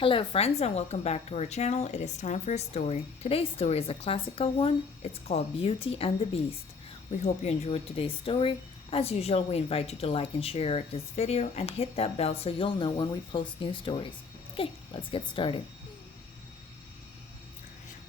Hello, friends, and welcome back to our channel. It is time for a story. Today's story is a classical one. It's called Beauty and the Beast. We hope you enjoyed today's story. As usual, we invite you to like and share this video and hit that bell so you'll know when we post new stories. Okay, let's get started.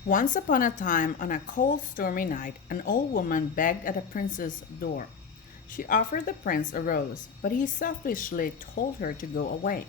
Once upon a time, on a cold, stormy night, an old woman begged at a prince's door. She offered the prince a rose, but he selfishly told her to go away.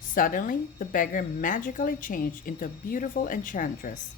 Suddenly, the beggar magically changed into a beautiful enchantress,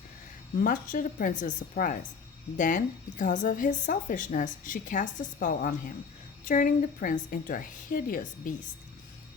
much to the prince's surprise. Then, because of his selfishness, she cast a spell on him, turning the prince into a hideous beast.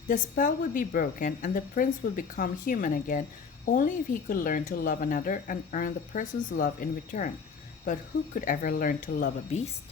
The spell would be broken, and the prince would become human again only if he could learn to love another and earn the person's love in return. But who could ever learn to love a beast?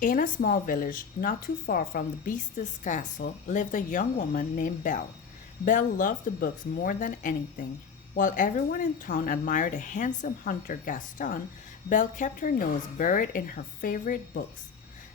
In a small village not too far from the beast's castle lived a young woman named Belle. Belle loved the books more than anything. While everyone in town admired the handsome hunter Gaston, Belle kept her nose buried in her favorite books.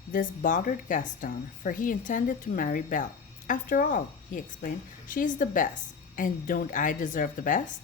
This bothered Gaston, for he intended to marry Belle. After all, he explained, she is the best, and don't I deserve the best?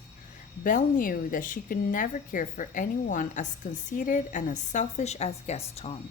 Belle knew that she could never care for anyone as conceited and as selfish as Gaston.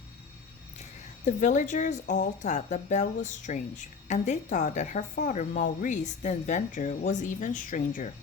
The villagers all thought that Belle was strange, and they thought that her father, Maurice, the inventor, was even stranger.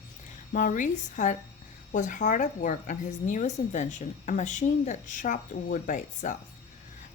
Was hard at work on his newest invention, a machine that chopped wood by itself.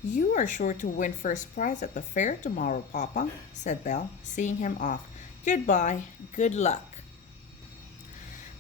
You are sure to win first prize at the fair tomorrow, Papa, said Belle, seeing him off. Goodbye, good luck.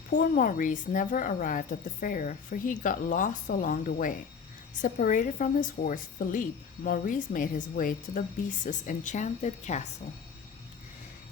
Poor Maurice never arrived at the fair, for he got lost along the way. Separated from his horse, Philippe, Maurice made his way to the beast's enchanted castle.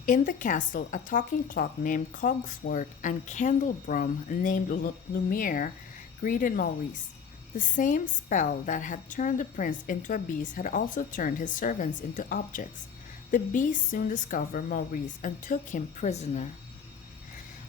In the castle, a talking clock named Cogsworth and Candlebrum named Lumiere greeted Maurice. The same spell that had turned the prince into a beast had also turned his servants into objects. The beast soon discovered Maurice and took him prisoner.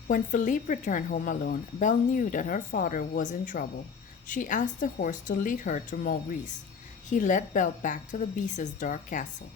When Philippe returned home alone, Belle knew that her father was in trouble. She asked the horse to lead her to Maurice. He led Belle back to the beast's dark castle.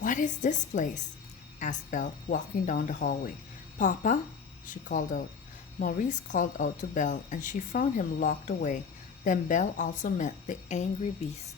What is this place? Asked Belle, walking down the hallway. Papa? She called out. Maurice called out to Belle, and she found him locked away. Then Belle also met the angry beast.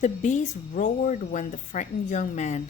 The beast roared when the frightened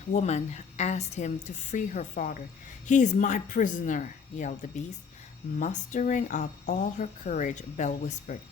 woman asked him to free her father. He is my prisoner, yelled the beast. Mustering up all her courage, Belle whispered,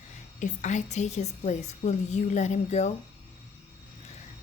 If I take his place, will you let him go?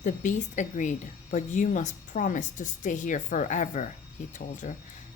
The beast agreed, but you must promise to stay here forever, he told her.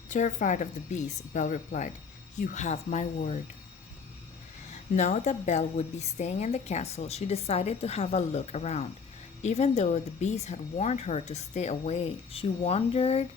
Terrified of the beast, Belle replied, You have my word. Now that Belle would be staying in the castle, she decided to have a look around. Even though the beast had warned her to stay away, she wandered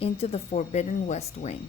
into the forbidden west wing.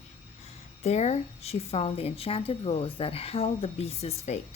There she found the enchanted rose that held the beast's fate.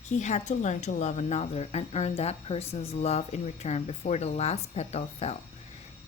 He had to learn to love another and earn that person's love in return before the last petal fell.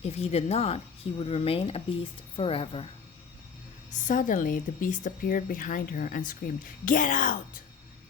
If he did not, he would remain a beast forever. Suddenly, the beast appeared behind her and screamed, Get out!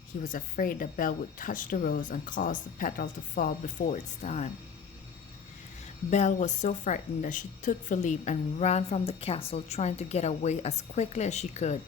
He was afraid that Belle would touch the rose and cause the petal to fall before its time. Belle was so frightened that she took Philippe and ran from the castle, trying to get away as quickly as she could,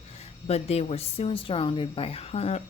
but they were soon surrounded by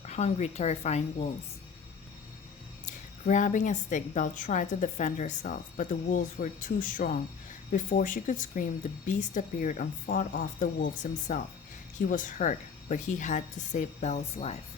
hungry, terrifying wolves. Grabbing a stick, Belle tried to defend herself, but the wolves were too strong. Before she could scream, the beast appeared and fought off the wolves himself. He was hurt, but he had to save Belle's life.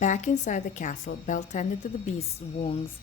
Back inside the castle, Belle tended to the beast's wounds,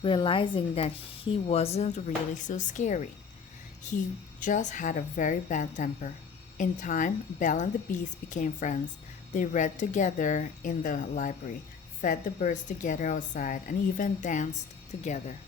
realizing that he wasn't really so scary. He just had a very bad temper. In time, Belle and the beast became friends. They read together in the library, fed the birds together outside, and even danced together.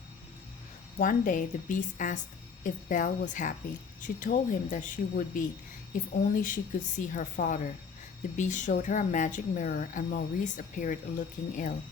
One day, the beast asked if Belle was happy. She told him that she would be, if only she could see her father. The beast showed her a magic mirror, and Maurice appeared looking ill.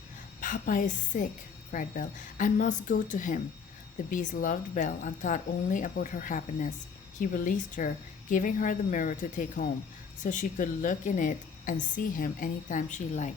Papa is sick, cried Belle. I must go to him. The beast loved Belle and thought only about her happiness. He released her, giving her the mirror to take home, so she could look in it and see him anytime she liked.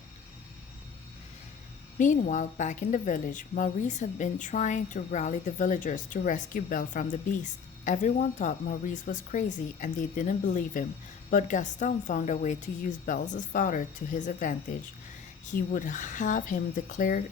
Meanwhile, back in the village, Maurice had been trying to rally the villagers to rescue Belle from the beast. Everyone thought Maurice was crazy and they didn't believe him, but Gaston found a way to use Belle's father to his advantage. He would have him declared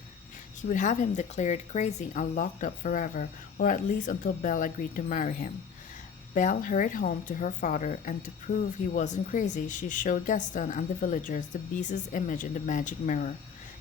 he would have him declared crazy and locked up forever, or at least until Belle agreed to marry him. Belle hurried home to her father, and to prove he wasn't crazy, she showed Gaston and the villagers the beast's image in the magic mirror.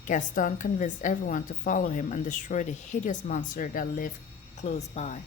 Gaston convinced everyone to follow him and destroy the hideous monster that lived close by.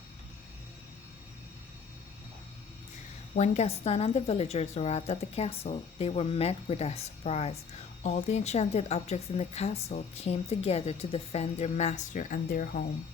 When Gaston and the villagers arrived at the castle, they were met with a surprise. All the enchanted objects in the castle came together to defend their master and their home.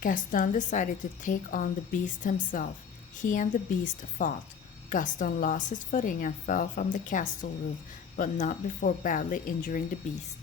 Gaston decided to take on the beast himself. He and the beast fought. Gaston lost his footing and fell from the castle roof, but not before badly injuring the beast.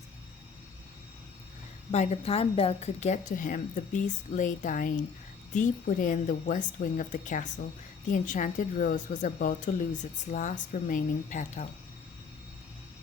By the time Belle could get to him, the beast lay dying. Deep within the west wing of the castle, the enchanted rose was about to lose its last remaining petal.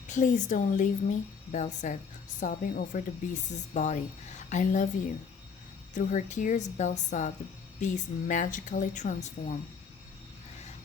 Please don't leave me, Belle said, sobbing over the beast's body. I love you. Through her tears, Belle saw the beast magically transform.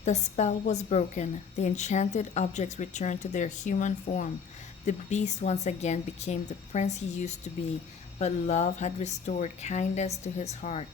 The spell was broken. The enchanted objects returned to their human form. The beast once again became the prince he used to be, but love had restored kindness to his heart.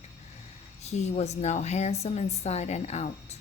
He was now handsome inside and out.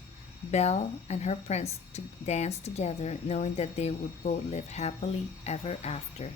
Belle and her prince danced together, knowing that they would both live happily ever after.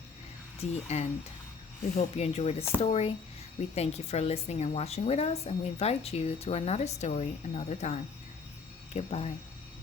The end. We hope you enjoyed the story. We thank you for listening and watching with us, and we invite you to another story another time. Goodbye.